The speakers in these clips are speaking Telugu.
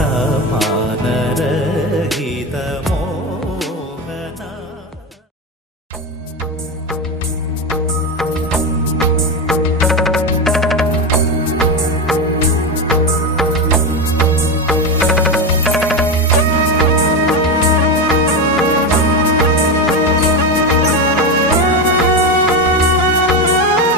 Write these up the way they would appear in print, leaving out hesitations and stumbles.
సమానరహితమో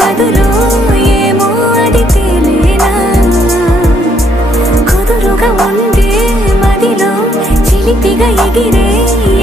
బదులో ఏమో అది తేలేనా కుదురుగా ఉండే మదిలో చిలిపిగా ఎగిరే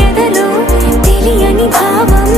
ఎదలో తెలియని భావం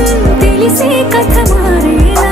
తెలిసే కథ మారేనా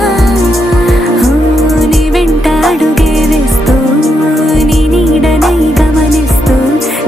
నీ వెంట అడుగే వేస్తూ నీ నీడనై గమనిస్తూ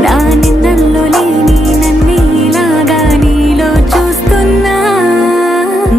నా నిన్నల్లో లేని నన్నే ఇలాగా నీలో చూస్తున్నా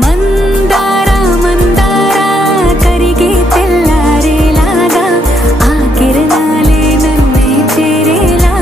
మందార మందార కరిగే తెల్లారేలాగా ఆ కిరణాలే నన్నే చేరేలా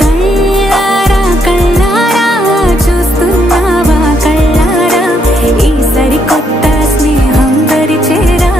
కళ్ళారా కళ్ళారా చూస్తున్నావా కళ్ళారా ఈ సరికొత్త స్నేహం పరిచేరా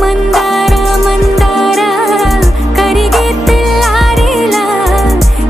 మందార మందార కరిగే తెల్లారేలా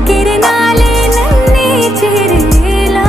కిరణాలే నన్నే చేరేలా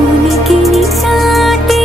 ఉనికిని చాటే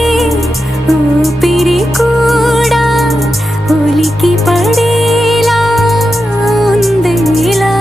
ఊపిరి కూడా ఉలికి పడేలా ఉందిలా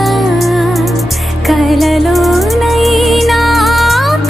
కలలోనైనా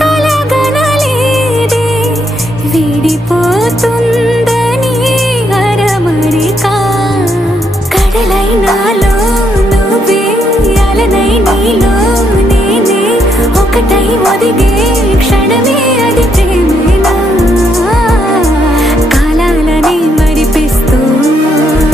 కలగనలేదే విడిపోతుందని అరమరిక కడలైనాలో నువ్వే అలనై నీలో నేనే ఒకటై ఒదిగే క్షణమే అది ప్రేమేనా కాలాలని మరిపిస్తూ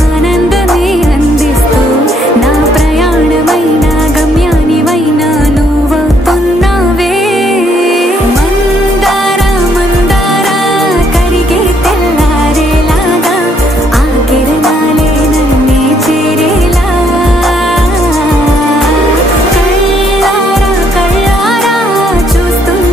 ఆనందమే అందిస్తూ నా ప్రయాణమైన గమ్యానివైనా నువ్వవుతున్నావే మందార మందార కరిగే తెల్లారేలాగా ఆ కిరణాలే నన్నే చేరేలా కళ్ళారా కళ్ళారా చూస్తున్నా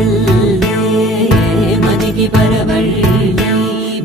వెన్నెలల్లే మదికి పరవళ్ళి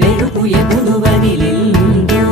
వెలుపు ఎప్పుడు వదిలిందో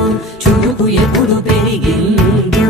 చురుకు ఎప్పుడు పెరిగిందో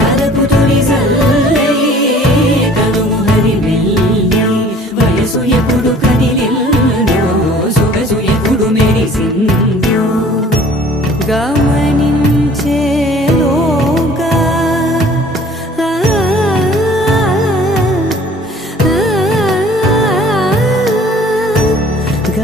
తలపు తొలిసల్లే కనుము హరివెల్లి వయసు ఎప్పుడు కదిలిందో సొగసు ఎప్పుడు మెరిసిందో గమనించేలోగా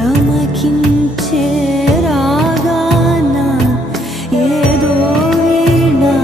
గమకించే రాగాన ఏదో వీణా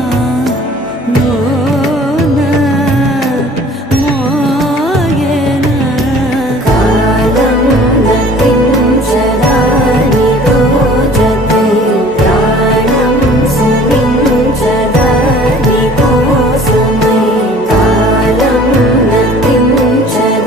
మోన మోయన కాలం నతించదానితో జతే ప్రాణం సుమించదానితో సమై కాలం నతించదానితో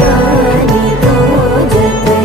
జతే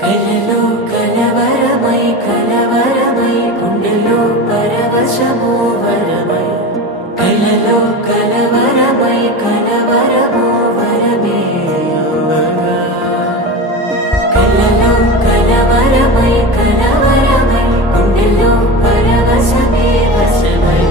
కలలో కలవరమై కలవరమై గుండెలో పరవశమో వరమై కలలో కలవరమై కలవరమో వరమే అవ్వగా కలలో కలవరమై కలవరమై గుండెలో పరవశమే వశమై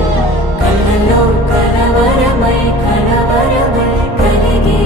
కలలో కలవరమై కలవరమై కలిగే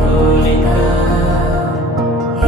కోరిక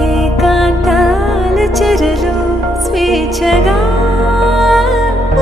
ఏకాంతాల చెరలో స్వేచ్ఛగా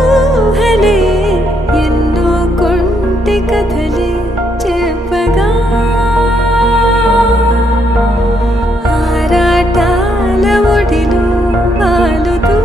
ఊహలే ఎన్నో కొంటి కథలే చెప్పగా ఆరాటాల ఒడిలో వాలుతూ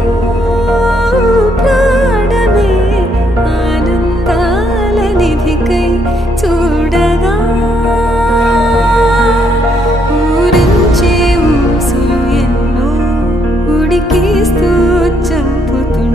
ప్రాణమే ఆనందాల నిధికై చూడగా ఊరించే ఊసులు ఎన్నో ఉడికిస్తూ చంపుతూ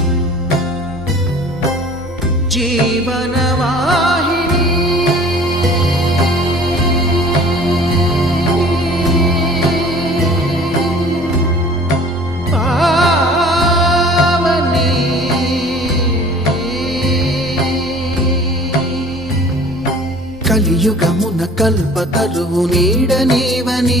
కల్పతరువు నీడ నీవని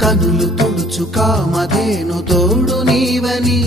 కనులు తుడుచు కామధేను తోడు నీవని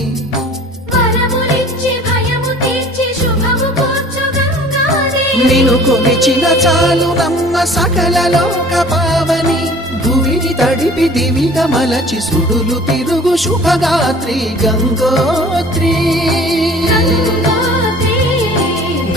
నిను కొలిచిన చాలు నమ్మ సకల లోక పావని భూమిని తడిపి దివిగా మలచి సుడులు తిరుగు శుభగాత్రి గంగోత్రి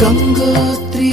గంగోత్రి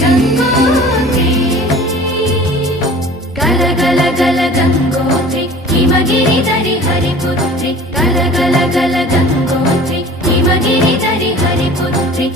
గల గల గల గంగోత్రి హిమగిరిధరి హరిపుత్రి గల గల గల గంగోత్రి హిమగిరిధరి హరిపుత్రి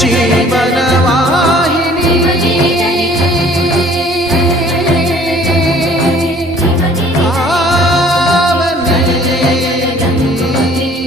జీవనవాహిని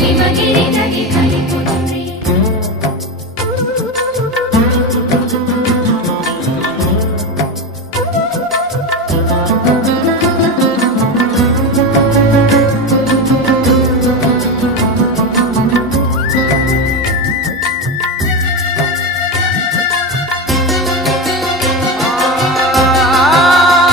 హిమగిరిధరి హరిపుత్రి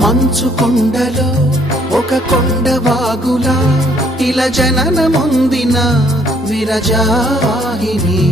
మంచు కొండలో ఒక కొండ వాగులా ఇలా జననముందిన విరజావాహిని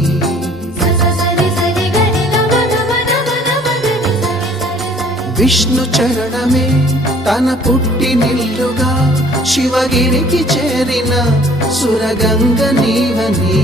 విష్ణు చరణమే తన పుట్టినిల్లుగా శివగిరికి చేరిన సురగంగ నీవని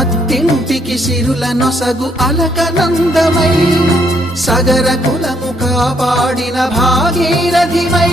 అత్తింటికి సిరుల నొసగు అలకనందమై సగర కులము కాపాడిన భాగీరథిమై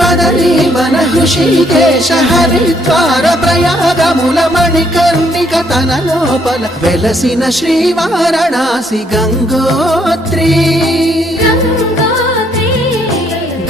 బదరీ వన హృషికేశ హరిద్వార ప్రయాగముల మణికర్ణిక తన లోపల వెలసిన శ్రీవారణాసి గంగోత్రి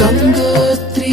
గంగోత్రి